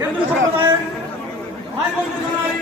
হিন্দু সম্প্রদায়ের ভাই বোনকে জানাই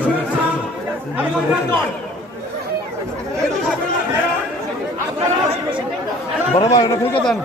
শুভেচ্ছা এবং অভিনন্দন। হিন্দু সম্প্রদায়ের আপনারা বড় ভাই ওটা ফেলকে দেন।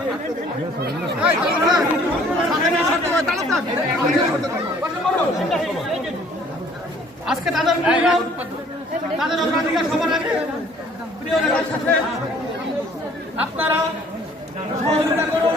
আজকে তাদের প্রোগ্রাম তাদের অগ্রাধিকার সবার আগে প্রিয় নেতার সাথে আপনারা সহযোগিতা করুন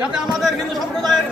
যাতে আমাদের হিন্দু সম্প্রদায়ের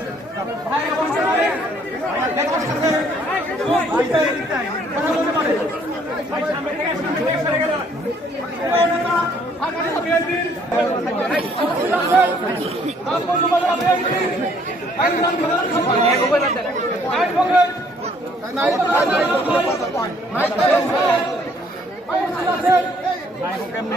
ভাই বোনেরা নেতার সাথে কথা বলতে পারে।